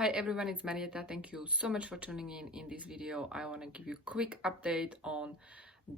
Hi everyone, it's Marieta. Thank you so much for tuning in. In this video, I want to give you a quick update on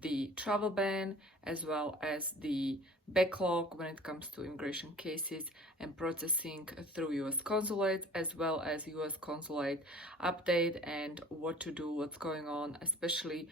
the travel ban as well as the backlog when it comes to immigration cases and processing through US consulates, as well as US consulate update and what to do, what's going on, especially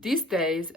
these days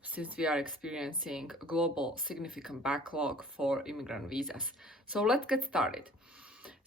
since we are experiencing a global significant backlog for immigrant visas. So let's get started.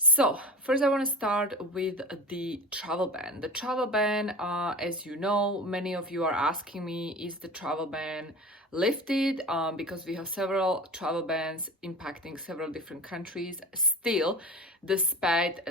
So first I want to start with the travel ban. The travel ban, as you know, many of you are asking me, is the travel ban lifted? Because we have several travel bans impacting several different countries. Still, despite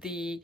the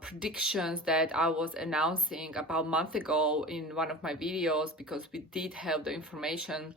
predictions that I was announcing about a month ago in one of my videos, because we did have the information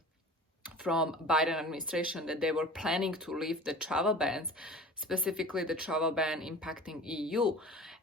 from Biden administration that they were planning to lift the travel bans, specifically the travel ban impacting EU.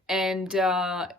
And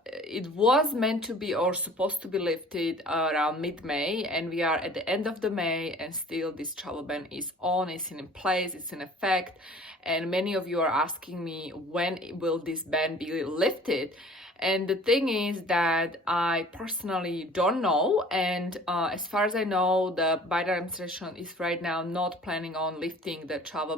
it was meant to be or supposed to be lifted around mid-May, and we are at the end of the May and still this travel ban is on, it's in place, it's in effect. And many of you are asking me, when will this ban be lifted? And the thing is that I personally don't know, and as far as I know, the Biden administration is right now not planning on lifting the travel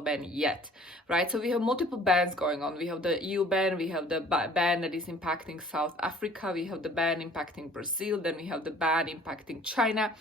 ban yet, right? So we have multiple bans going on. We have the EU ban, we have the ban that is impacting South Africa, we have the ban impacting Brazil, then we have the ban impacting China.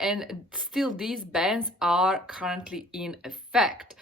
And still these bans are currently in effect.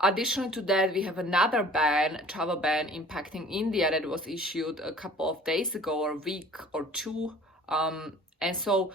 Additionally to that, we have another ban, travel ban impacting India that was issued a couple of days ago or a week or two. And so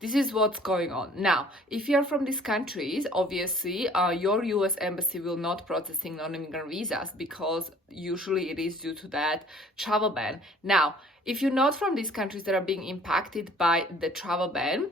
this is what's going on. Now, if you're from these countries, obviously your US embassy will not processing non-immigrant visas because usually it is due to that travel ban. Now, if you're not from these countries that are being impacted by the travel ban,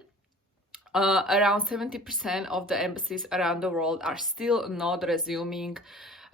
around 70% of the embassies around the world are still not resuming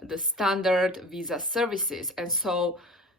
the standard visa services. And so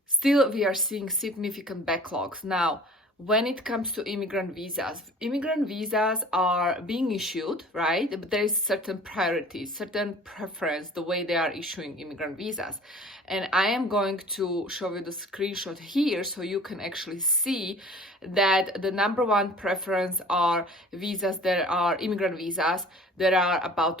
still we are seeing significant backlogs. Now, when it comes to immigrant visas are being issued, right? But there is certain priorities, certain preference, the way they are issuing immigrant visas. And I am going to show you the screenshot here so you can actually see that the number one preference are visas that are immigrant visas that are about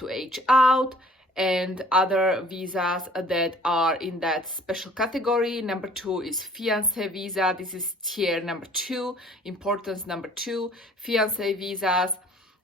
to age out, and other visas that are in that special category. Number two is fiancé visa. This is tier number two, importance number two, fiancé visas.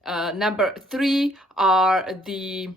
Number three are the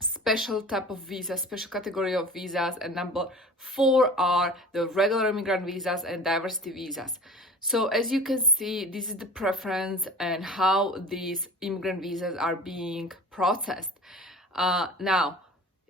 special type of visa, special category of visas, and number four are the regular immigrant visas and diversity visas. So as you can see, this is the preference and how these immigrant visas are being processed. Now,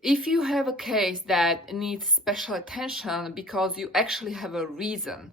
if you have a case that needs special attention because you actually have a reason,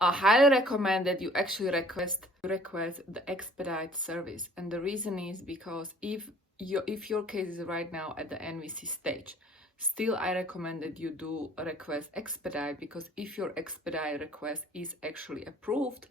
I highly recommend that you actually request the Expedite service. And the reason is because if your case is right now at the NVC stage, still I recommend that you do request Expedite, because if your Expedite request is actually approved,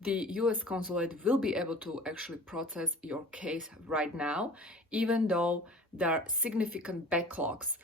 the US consulate will be able to actually process your case right now, even though there are significant backlogs.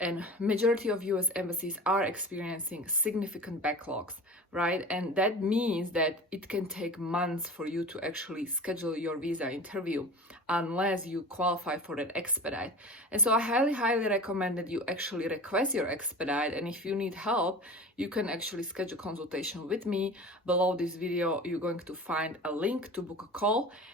And majority of US embassies are experiencing significant backlogs, right? And that means that it can take months for you to actually schedule your visa interview unless you qualify for that Expedite. And so I highly recommend that you actually request your Expedite. And if you need help, you can actually schedule consultation with me. Below this video, you're going to find a link to book a call.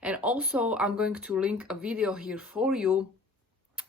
And also I'm going to link a video here for you.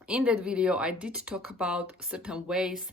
In that video, I did talk about certain ways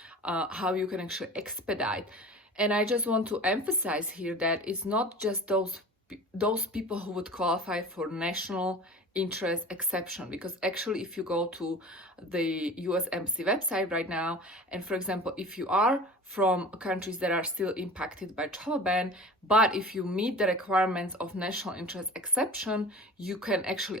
how you can actually expedite. And I just want to emphasize here that it's not just those people who would qualify for national interest exception, because actually if you go to the US Embassy website right now, and for example, if you are from countries that are still impacted by travel ban, but if you meet the requirements of national interest exception, you can actually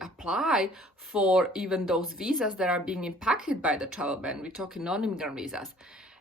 apply for even those visas that are being impacted by the travel ban. We're talking non-immigrant visas.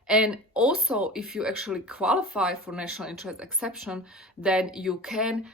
And also, if you actually qualify for national interest exception, then you can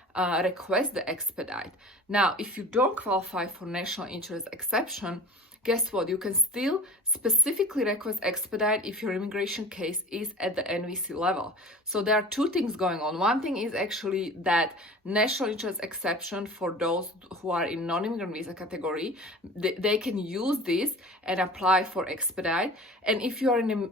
request the Expedite. Now, if you don't qualify for national interest exception, guess what? You can still specifically request Expedite if your immigration case is at the NVC level. So there are two things going on. One thing is actually that national interest exception for those who are in non-immigrant visa category. They can use this and apply for Expedite. And if you are in an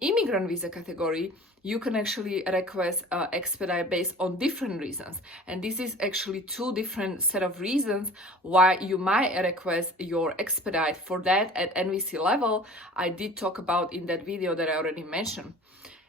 immigrant visa category, you can actually request Expedite based on different reasons. And this is actually two different set of reasons why you might request your Expedite. For that at NVC level, I did talk about in that video that I already mentioned.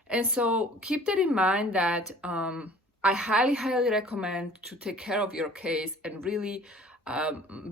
And so keep that in mind that I highly recommend to take care of your case and really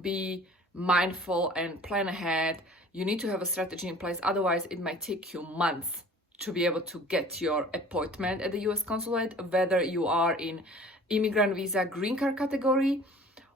be mindful and plan ahead. You need to have a strategy in place, otherwise it might take you months to be able to get your appointment at the US consulate, whether you are in immigrant visa green card category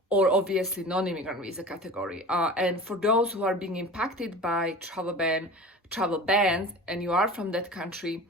or obviously non-immigrant visa category. And for those who are being impacted by travel bans and you are from that country,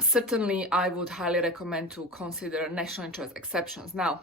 certainly I would highly recommend to consider national interest exceptions. Now,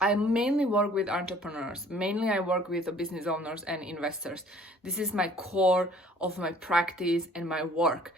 I mainly work with entrepreneurs. Mainly I work with business owners and investors. This is my core of my practice and my work.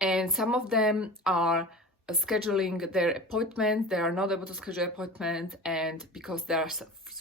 And some of them are scheduling their appointments. They are not able to schedule appointments, and because they are,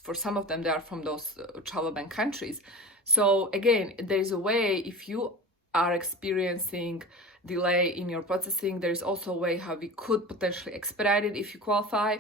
for some of them, they are from those travel ban countries. So again, there is a way, if you are experiencing delay in your processing, there is also a way how we could potentially expedite it if you qualify,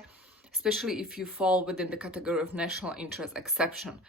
especially if you fall within the category of national interest exception.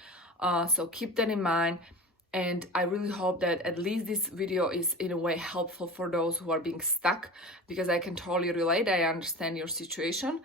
So keep that in mind. And I really hope that at least this video is in a way helpful for those who are being stuck, because I can totally relate. I understand your situation.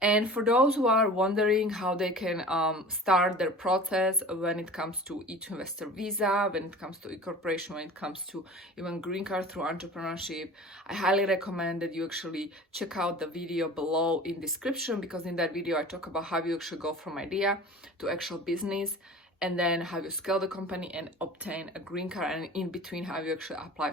And for those who are wondering how they can start their process when it comes to E2 investor visa, when it comes to e-corporation, when it comes to even green card through entrepreneurship, I highly recommend that you actually check out the video below in description, because in that video I talk about how you actually go from idea to actual business, and then how you scale the company and obtain a green card, and in between how you actually apply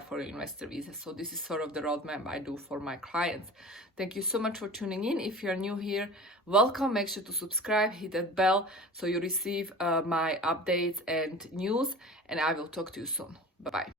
for your investor visa. So this is sort of the roadmap I do for my clients. Thank you so much for tuning in. If you're new here, welcome. Make sure to subscribe, hit that bell so you receive my updates and news, and I will talk to you soon. Bye-bye.